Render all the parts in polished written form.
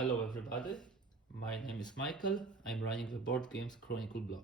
Hello everybody, my name is Michael, I'm running the Boardgames Chronicle blog.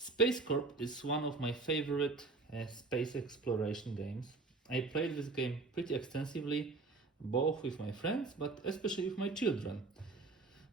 SpaceCorp is one of my favorite space exploration games. I played this game pretty extensively, both with my friends, but especially with my children.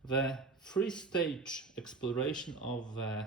The three-stage exploration of the,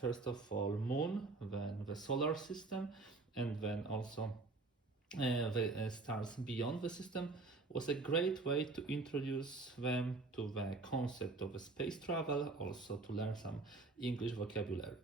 first of all, moon, then the solar system, and then also the stars beyond the system was a great way to introduce them to the concept of space travel, also to learn some English vocabulary.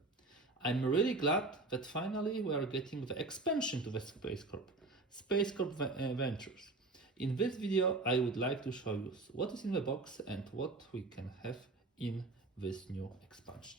I'm really glad that finally we are getting the expansion to the SpaceCorp Ventures. In this video, I would like to show you what is in the box and what we can have in this new expansion.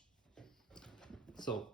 So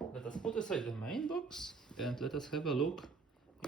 let us put aside the main box and let us have a look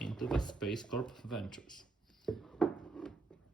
into the SpaceCorp Ventures.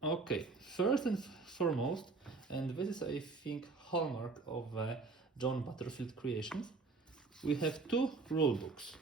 Okay, first and foremost, and this is I think hallmark of John Butterfield creations, we have two rule books.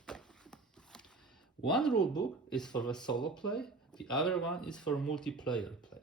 One rule book is for the solo play, the other one is for multiplayer play.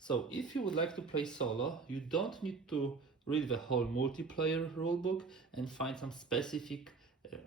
So if you would like to play solo, you don't need to read the whole multiplayer rulebook and find some specific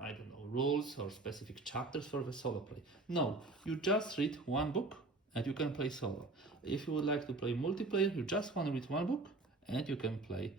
I don't know, rules or specific chapters for the solo play. No, you just read one book and you can play solo. If you would like to play multiplayer, you just want to read one book and you can play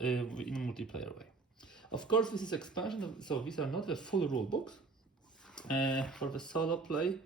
in a multiplayer way. Of course, this is expansion, so these are not the full rule books. For the solo play,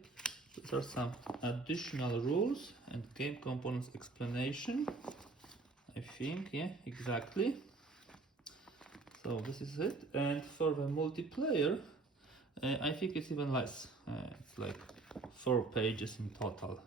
these are some additional rules and game components explanation. I think, yeah, exactly. So this is it, and for the multiplayer, I think it's even less. It's like 4 pages in total.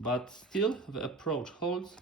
But still, the approach holds.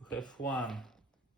You have one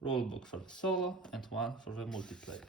rulebook for the solo and one for the multiplayer.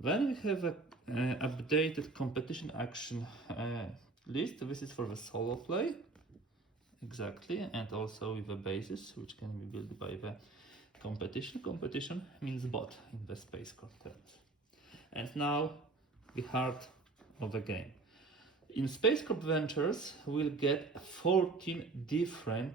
Then we have an updated competition action list. This is for the solo play, exactly, and also with a basis, which can be built by the competition. Competition means bot in the SpaceCorp terms. And now the heart of the game. In SpaceCorp Ventures, we'll get 14 different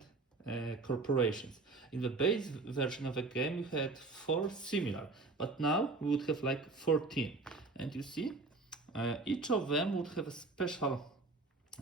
corporations. In the base version of the game, we had 4 similar, but now we would have like 14. And you see, each of them would have a special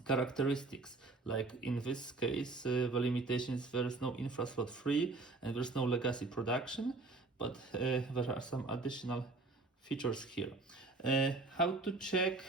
characteristics. Like in this case, the limitation is there is no infraslot free and there's no legacy production, but there are some additional features here. How to check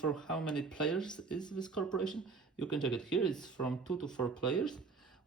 for how many players is this corporation? You can check it here. It's from 2 to 4 players.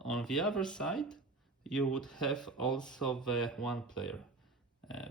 On the other side, you would have also the 1 player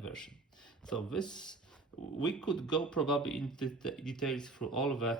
version. So this we could go probably into the details through all the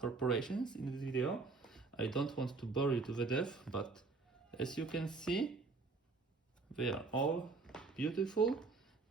corporations in this video. I don't want to bore you to the death, but as you can see, they are all beautiful.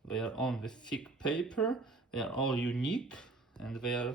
They are on the thick paper. They are all unique, and they are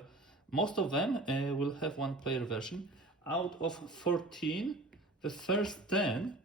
most of them will have 1 player version. Out of 14, the first 10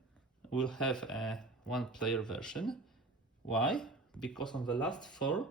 will have a 1 player version. Why? Because on the last 4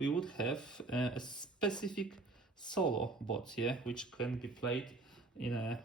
we would have a specific solo bots here, which can be played in a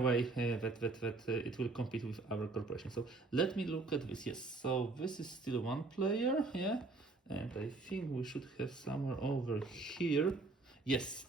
way that it will compete with our corporation. So let me look at this. Yes, so this is still 1 player, yeah, and I think we should have somewhere over here. Yes.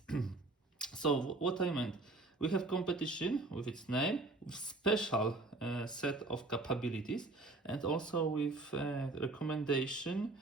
So what I meant, we have competition with its name, with special set of capabilities, and also with recommendation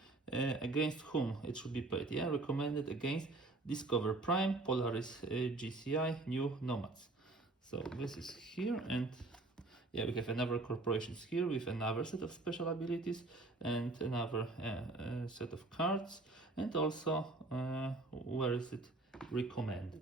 against whom it should be played. Yeah, recommended against Discover Prime, Polaris GCI, New Nomads. So this is here, and yeah, we have another corporations here with another set of special abilities and another set of cards, and also where is it recommended.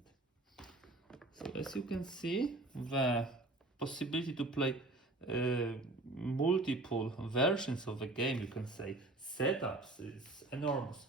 So as you can see, the possibility to play multiple versions of the game, you can say setups, is enormous.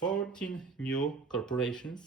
14 new corporations,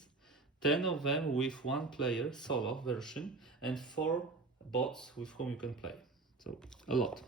10 of them with 1 player solo version, and 4 bots with whom you can play. So a lot.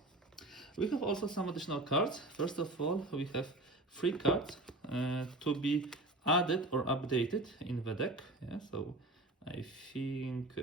We have also some additional cards. First of all, we have 3 cards to be added or updated in the deck. Yeah, so I think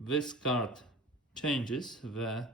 this card changes the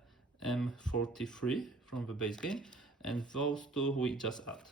M43 from the base game, and those two we just add.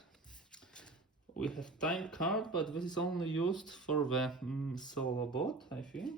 We have time card, but this is only used for the solo bot, I think.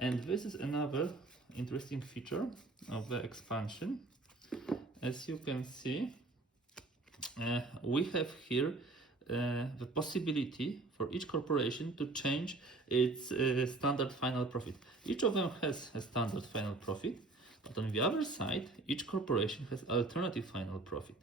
And this is another interesting feature of the expansion. As you can see, we have here the possibility for each corporation to change its standard final profit. Each of them has a standard final profit, but on the other side, each corporation has alternative final profit.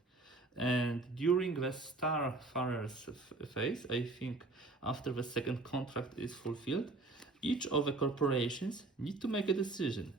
And during the Starfarers phase, I think after the second contract is fulfilled, each of the corporations need to make a decision.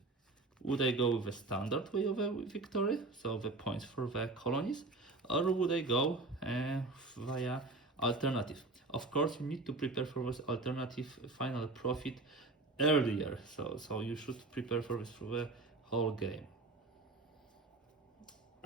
Would I go with the standard way of a victory, so the points for the colonies, or would I go via alternative? Of course, you need to prepare for this alternative final profit earlier, so you should prepare for this for the whole game.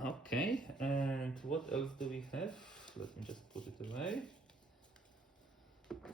Okay, and what else do we have? Let me just put it away.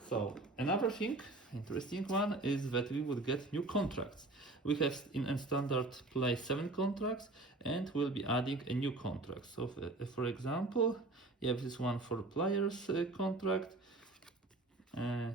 So another thing, interesting one, is that we would get new contracts. We have in standard play 7 contracts, and we'll be adding a new contract. So for example, yeah, this is one for players contract.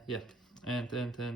Yeah, and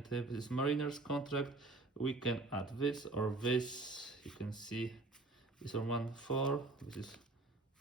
this is mariners contract. We can add this or this. You can see these are 1 4. This is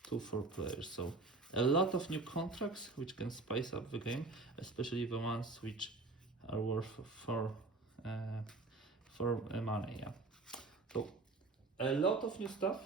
2 for players. So a lot of new contracts which can spice up the game, especially the ones which are worth for money. Yeah. So a lot of new stuff,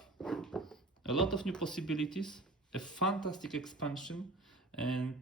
a lot of new possibilities, a fantastic expansion, and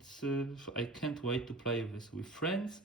I can't wait to play this with friends.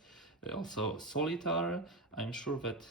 Also solitaire. I'm sure that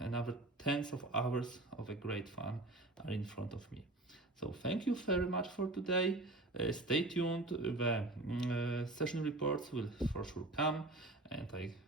another tens of hours of a great fun are in front of me. So thank you very much for today. Stay tuned. The session reports will for sure come, and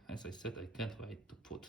as I said, I can't wait to put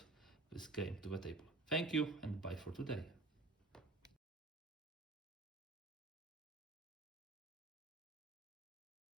this game to the table. Thank you, and bye for today.